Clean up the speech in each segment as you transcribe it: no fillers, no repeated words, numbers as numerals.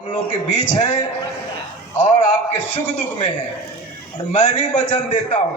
हम लोग के बीच हैं और आपके सुख दुख में हैं। और मैं भी वचन देता हूं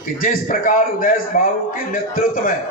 कि जिस प्रकार उदयस बाबू के नेतृत्व में,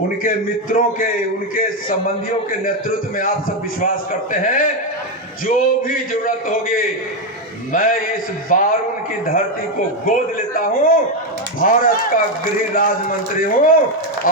उनके मित्रों के, उनके संबंधियों के नेतृत्व में आप सब विश्वास करते हैं, जो भी जरूरत होगी मैं इस बारून की धरती को गोद लेता हूं। भारत का गृह राज्य मंत्री हूं,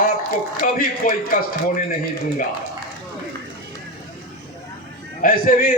आपको कभी कोई कष्ट होने नहीं दूंगा। ऐसे भी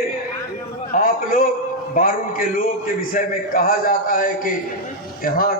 आप लोग बारून के लोग के विषय में कहा जाता है कि यहाँ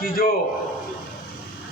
की जो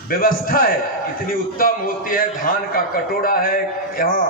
व्यवस्था है इतनी उत्तम होती है, धान का कटोरा है, यहाँ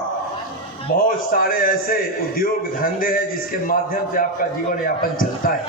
बहुत सारे ऐसे उद्योग धंधे हैं जिसके माध्यम से आपका जीवन यापन चलता है।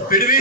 फिर भी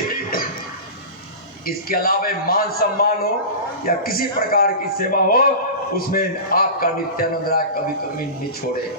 इसके अलावा मान सम्मान हो या किसी प्रकार की सेवा हो, उसमें आपका नित्यानंद राय कभी कभी नहीं छोड़े।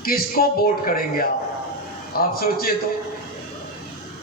किसको वोट करेंगे आप सोचिए तो।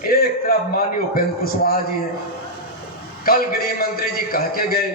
एक तरफ माननीय उपेंद्र कुशवाहा जी हैं, कल गृह मंत्री जी कह के गए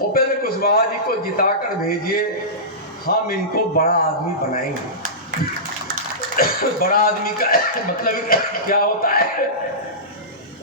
उपेंद्र कुशवाहा जी को जिताकर भेजिए, हम इनको बड़ा आदमी बनाएंगे। बड़ा आदमी का मतलब क्या होता है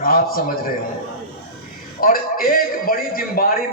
आप समझ रहे हो। और एक बड़ी जिम्मेदारी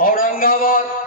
औरंगाबाद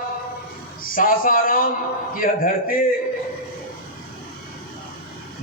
सासाराम की यह धरती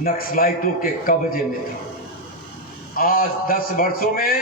नक्सलाइटों के कब्जे में था। आज 10 वर्षों में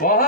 वह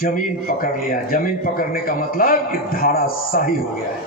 जमीन पकड़ लिया। जमीन पकड़ने का मतलब कि धाराशाही हो गया है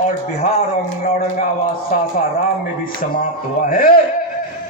और बिहार और औरंगाबाद सासाराम में भी समाप्त हुआ है।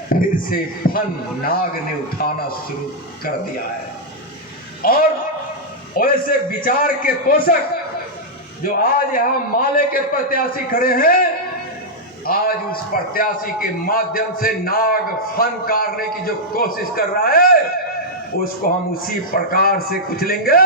फिर से फन नाग ने उठाना शुरू कर दिया है। और वैसे विचार के पोषक जो आज यहाँ माले के प्रत्याशी खड़े हैं, आज उस प्रत्याशी के माध्यम से नाग फन काटने की जो कोशिश कर रहा है, उसको हम उसी प्रकार से कुचलेंगे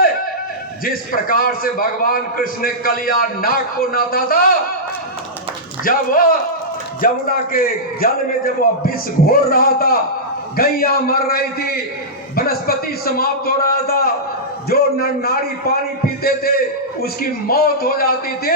जिस प्रकार से भगवान कृष्ण ने कलिया नाग को नाथा था। जब वह जमुना के जल में जब वह विष घोर रहा था, गैया मर रही थी, वनस्पति समाप्त हो रहा था, जो नारी पानी पीते थे उसकी मौत हो जाती थी।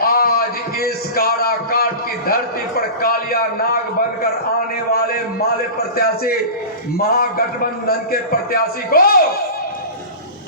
आज इस काराकाट की धरती पर कालिया नाग बनकर आने वाले माले प्रत्याशी, महागठबंधन के प्रत्याशी को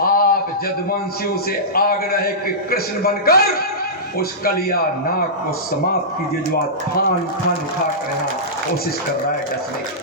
आप जदवंशियों से आग्रह है कि कृष्ण बनकर उस कलिया नाग को समाप्त कीजिए, जो आज फान उठा कर यहाँ कोशिश कर रहा है डसने की।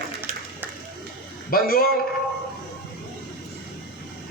बंधुओं,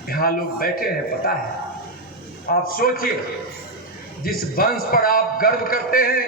यहाँ लोग बैठे हैं, पता है, आप सोचिए जिस वंश पर आप गर्व करते हैं,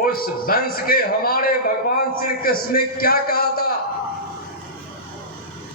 उस वंश के हमारे भगवान श्री कृष्ण ने क्या कहा था,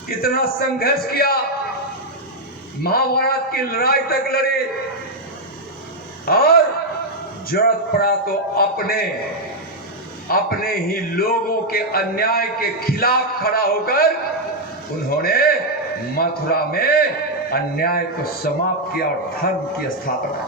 कितना संघर्ष किया, महाभारत की लड़ाई तक लड़े और जरूरत पड़ा तो अपने ही लोगों के अन्याय के खिलाफ खड़ा होकर उन्होंने मथुरा में अन्याय को समाप्त किया और धर्म की स्थापना।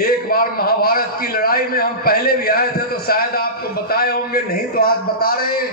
एक बार महाभारत की लड़ाई में हम पहले भी आए थे तो शायद आपको बताए होंगे, नहीं तो आज बता रहे हैं।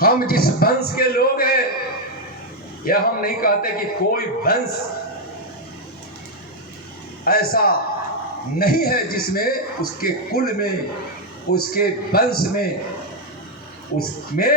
हम जिस वंश के लोग हैं, यह हम नहीं कहते कि कोई वंश ऐसा नहीं है जिसमें उसके कुल में, उसके वंश में, उसमें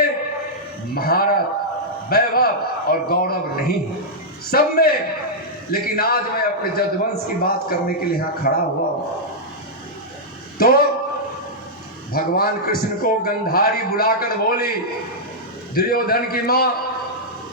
महारत, वैभव और गौरव नहीं, सब में। लेकिन आज मैं अपने जदवंश की बात करने के लिए यहाँ खड़ा हुआ हूं। तो भगवान कृष्ण को गंधारी बुलाकर बोली, दुर्योधन की मां,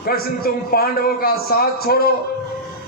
कृष्ण तुम पांडवों का साथ छोड़ो,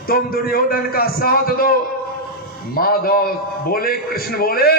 तुम दुर्योधन का साथ दो। माधव बोले, कृष्ण बोले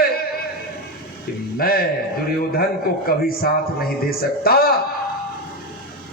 कि मैं दुर्योधन को कभी साथ नहीं दे सकता।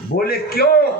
बोले क्यों?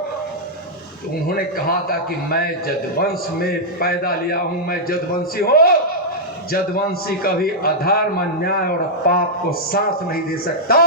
तो उन्होंने कहा था कि मैं जदवंश में पैदा लिया हूं, मैं जदवंशी हूं। जदवंशी कभी अधर्म, अन्याय और पाप को साथ नहीं दे सकता,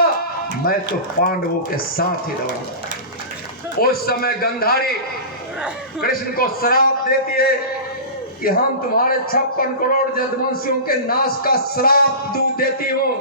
मैं तो पांडवों के साथ ही रहूंगा। उस समय गंधारी कृष्ण को श्राप देती है कि हम तुम्हारे 56 करोड़ जदवंशियों के नाश का श्राप देती हूं।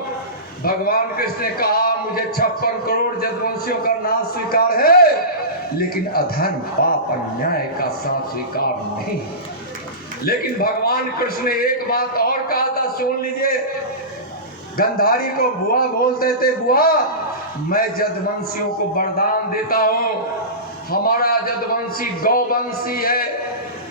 भगवान कृष्ण ने कहा, मुझे 56 करोड़ जदवंशियों का नाश स्वीकार है, लेकिन अधर्म, पाप, अन्याय का साथ स्वीकार नहीं। लेकिन भगवान कृष्ण ने एक बात और कहा था, सुन लीजिए। गंधारी को बुआ बोलते थे, बुआ मैं जदवंशियों को वरदान देता हूं, हमारा जदवंशी गौवंशी है,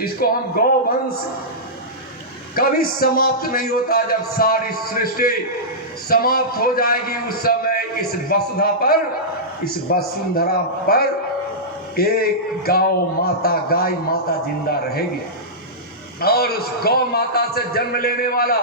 इसको हम गौवंश कभी समाप्त नहीं होता। जब सारी सृष्टि समाप्त हो जाएगी उस समय इस वसुधा पर, इस वसुंधरा पर एक गौ माता, गाय माता जिंदा रहेगी और उस गौ माता से जन्म लेने वाला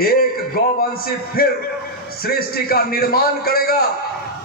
एक गौवंशी फिर सृष्टि का निर्माण करेगा।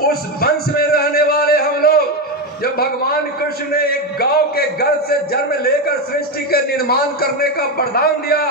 उस वंश में रहने वाले हम लोग, जब भगवान कृष्ण ने एक गांव के गर्भ से जन्म लेकर सृष्टि के निर्माण करने का वरदान दिया,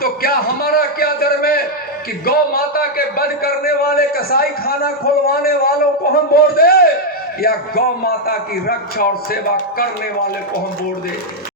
तो क्या हमारा क्या धर्म है कि गौ माता के वध करने वाले, कसाई खाना खुलवाने वालों को हम वोट दे, या गौ माता की रक्षा और सेवा करने वाले को हम वोट दे?